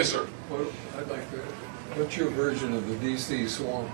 Yes, sir. Well, I'd like to, what's your version of the DC swamp?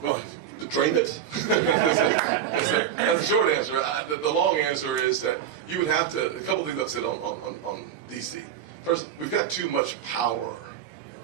Well, to drain it? That's the short answer. The long answer is that you would have to, a couple of things I've said on DC. First, we've got too much power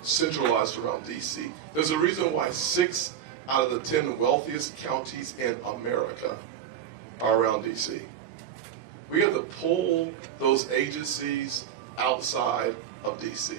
centralized around DC. There's a reason why 6 out of the 10 wealthiest counties in America are around DC. We have to pull those agencies outside of DC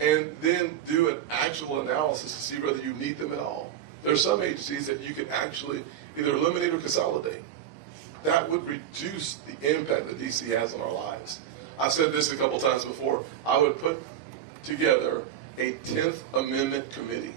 and then do an actual analysis to see whether you need them at all. There are some agencies that you can actually either eliminate or consolidate. That would reduce the impact that DC has on our lives. I've said this a couple times before. I would put together a 10th Amendment committee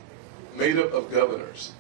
made up of governors.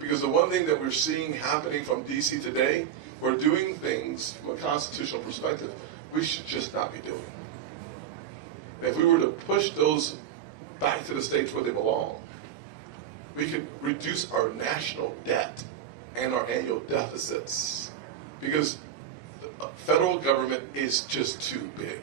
Because the one thing that we're seeing happening from DC today, we're doing things from a constitutional perspective we should just not be doing. If we were to push those back to the states where they belong, we could reduce our national debt and our annual deficits, because the federal government is just too big.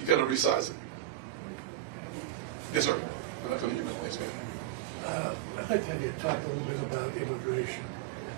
You got to resize it. Yes, sir. Yes, ma'am. I'd like to have you talk a little bit about immigration.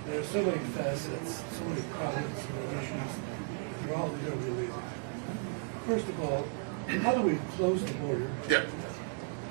There are so many facets, so many problems and issues. They're all interrelated. First of all, how do we close the border? Yeah.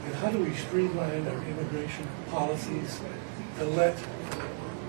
And how do we streamline our immigration policies to let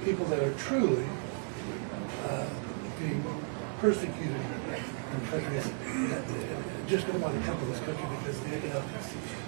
people that are truly being persecuted in countries that just don't want to come to this country because of the economic situation?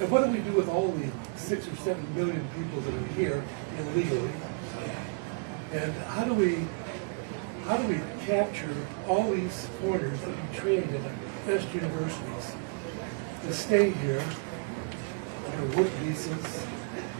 And what do we do with all the 6 or 7 million people that are here illegally? And how do we capture all these foreigners that we trained in the best universities to stay here under work visas?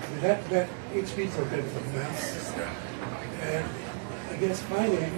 I mean, that HB program is a mess. And I guess finally the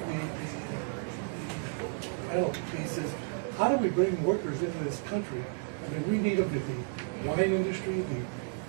final piece is, how do we bring workers into this country? I mean, we need them to the wine industry,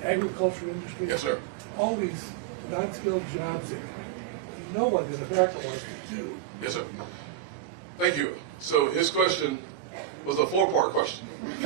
the agriculture industry. Yes, sir. All these non-skilled jobs that no one in America wants to do. Yes, sir. Thank you. So his question was a 4-part question. I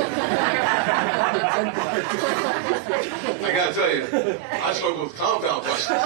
gotta tell you, I struggle with compound questions.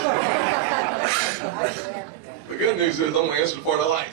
The good news is I'm gonna answer the part I like.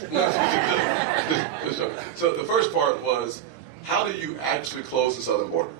So the first part was, how do you actually close the southern border?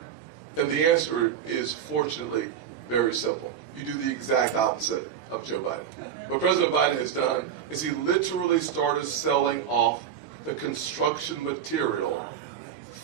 And the answer is, fortunately, very simple. You do the exact opposite of Joe Biden. What President Biden has done is he literally started selling off the construction material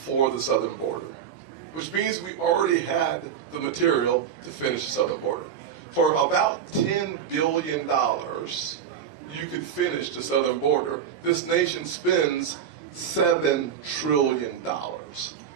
for the southern border, which means we already had the material to finish the southern border. For about $10 billion, you could finish the southern border. This nation spends $7 trillion.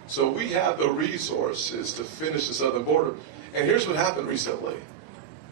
So we have the resources to finish the southern border. And here's what happened recently.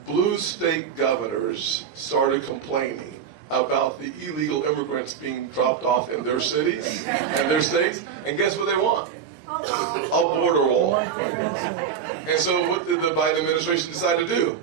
Blue state governors started complaining about the illegal immigrants being dropped off in their cities and their states. And guess what they want? A border wall. And so what did the Biden administration decide to do?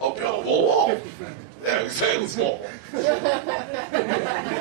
A buildable wall. Yeah, exactly, small. But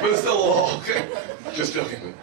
it's still a wall, okay? Just joking.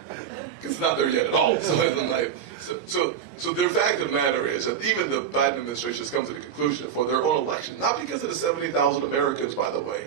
It's not there yet at all. So the fact of the matter is that even the Biden administration has come to the conclusion for their own election, not because of the 70,000 Americans, by the way,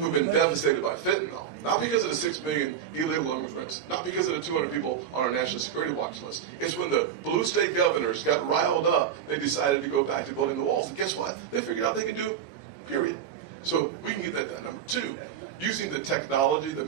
who've been devastated by fentanyl, not because of the 6 million illegal immigrants, not because of the 200 people on our national security watch list. It's when the blue state governors got riled up, they decided to go back to building the walls. And guess what? They figured out they can do, period. So we can get that done. Number 2, using the technology, the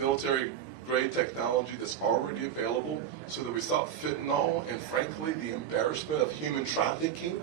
military-grade technology that's already available so that we stop fentanyl and, frankly, the embarrassment of human trafficking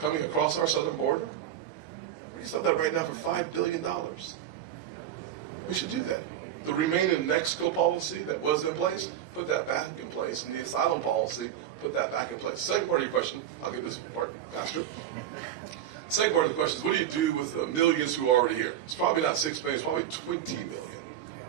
coming across our southern border. We can stop that right now for $5 billion. We should do that. The Remain in Mexico policy that was in place, put that back in place. And the asylum policy, put that back in place. Second part of your question, I'll get this part faster. Second part of the question is, what do you do with the millions who are already here? It's probably not 6 million, it's probably 20 million.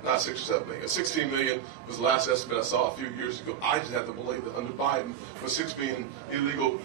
Not 6 or 7 million. 16 million was the last estimate I saw a few years ago. I just have to believe that under Biden, with 6 million illegal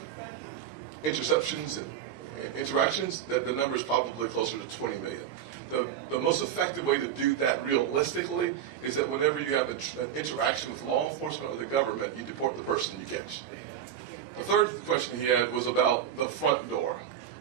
interceptions and interactions, that the number is probably closer to 20 million. the most effective way to do that realistically is that whenever you have an interaction with law enforcement or the government, you deport the person you catch. The third question he had was about the front door.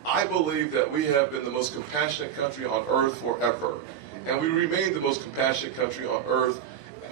I believe that we have been the most compassionate country on earth forever, and we remain the most compassionate country on earth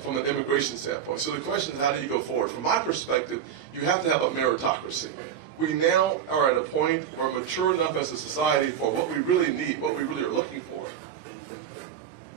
from an immigration standpoint. So the question is, how do you go forward? From my perspective, you have to have a meritocracy. We now are at a point where we're mature enough as a society for what we really need, what we really are looking for,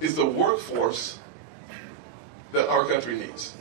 is the workforce that our country needs.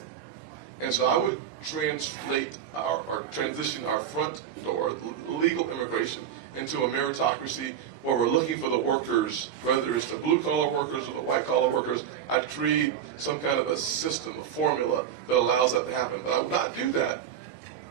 And so I would translate or transition our front door, legal immigration, into a meritocracy where we're looking for the workers, whether it's the blue-collar workers or the white-collar workers. I'd create some kind of a system, a formula that allows that to happen. But I would not do that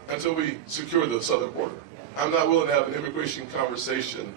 until we secure the southern border. I'm not willing to have an immigration conversation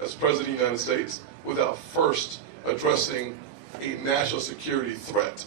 as President of the United States without first addressing a national security threat,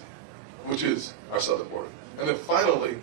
which is our southern border. And then finally,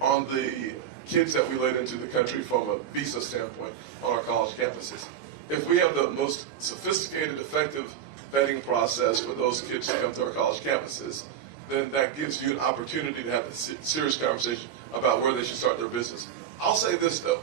on the kids that we let into the country from a visa standpoint on our college campuses, if we have the most sophisticated, effective vetting process for those kids to come to our college campuses, then that gives you an opportunity to have a serious conversation about where they should start their business. I'll say this though,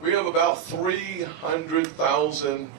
we have about 300,000.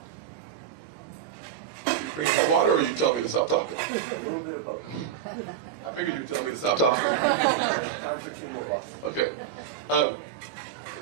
You bring me water, or you tell me to stop talking? A little bit of both. I figured you'd tell me to stop talking. Time for two more bucks. Okay.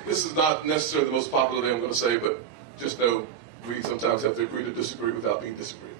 This is not necessarily the most popular thing I'm going to say, but just know we sometimes have to agree to disagree without being disagreed.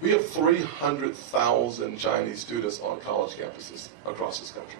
We have 300,000 Chinese students on college campuses across this country.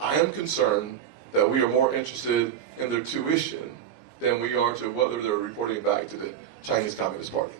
I am concerned that we are more interested in their tuition than we are to whether they're reporting back to the Chinese Communist Party.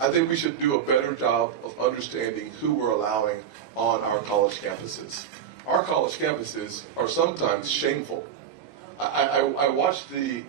I think we should do a better job of understanding who we're allowing on our college campuses. Our college campuses are sometimes shameful. I watch the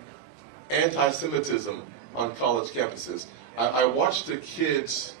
anti-Semitism on college campuses. I watch the kids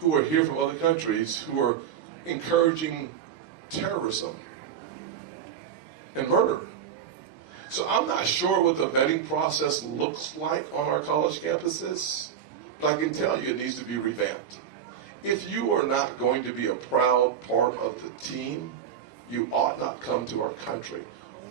who are here from other countries who are encouraging terrorism and murder. So I'm not sure what the vetting process looks like on our college campuses, but I can tell you it needs to be revamped. If you are not going to be a proud part of the team, you ought not come to our country.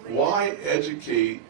Why educate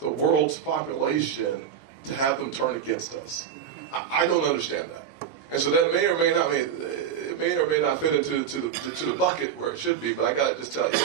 the world's population to have them turn against us? I don't understand that. And so that may or may not fit into the bucket where it should be, but I got to just tell you,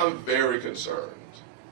I'm very concerned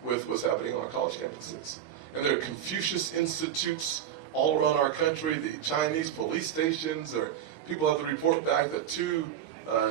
with what's happening on our college campuses. And there are Confucius institutes all around our country, the Chinese police stations, or people have to report back that 2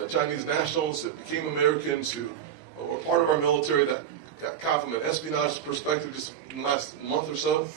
Chinese nationals that became Americans who were part of our military that got caught from an espionage perspective just in the last month or so.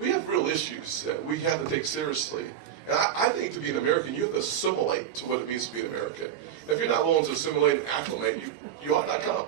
We have real issues that we have to take seriously. And I think to be an American, you have to assimilate to what it means to be an American. If you're not willing to assimilate and acclimate, you ought not come.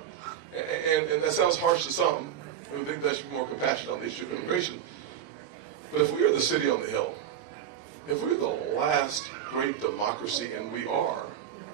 And that sounds harsh to some who think that should be more compassionate on the issue of immigration. But if we are the city on the hill, if we're the last great democracy, and we are,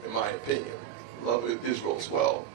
in my opinion, love Israel as well,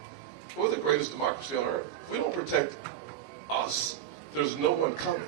we're the greatest democracy on earth. If we don't protect us, there's no one coming.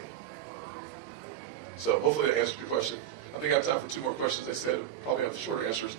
So hopefully that answered your question. I think I have time for 2 more questions. They said probably have the shorter answers.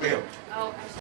Ma'am. Oh,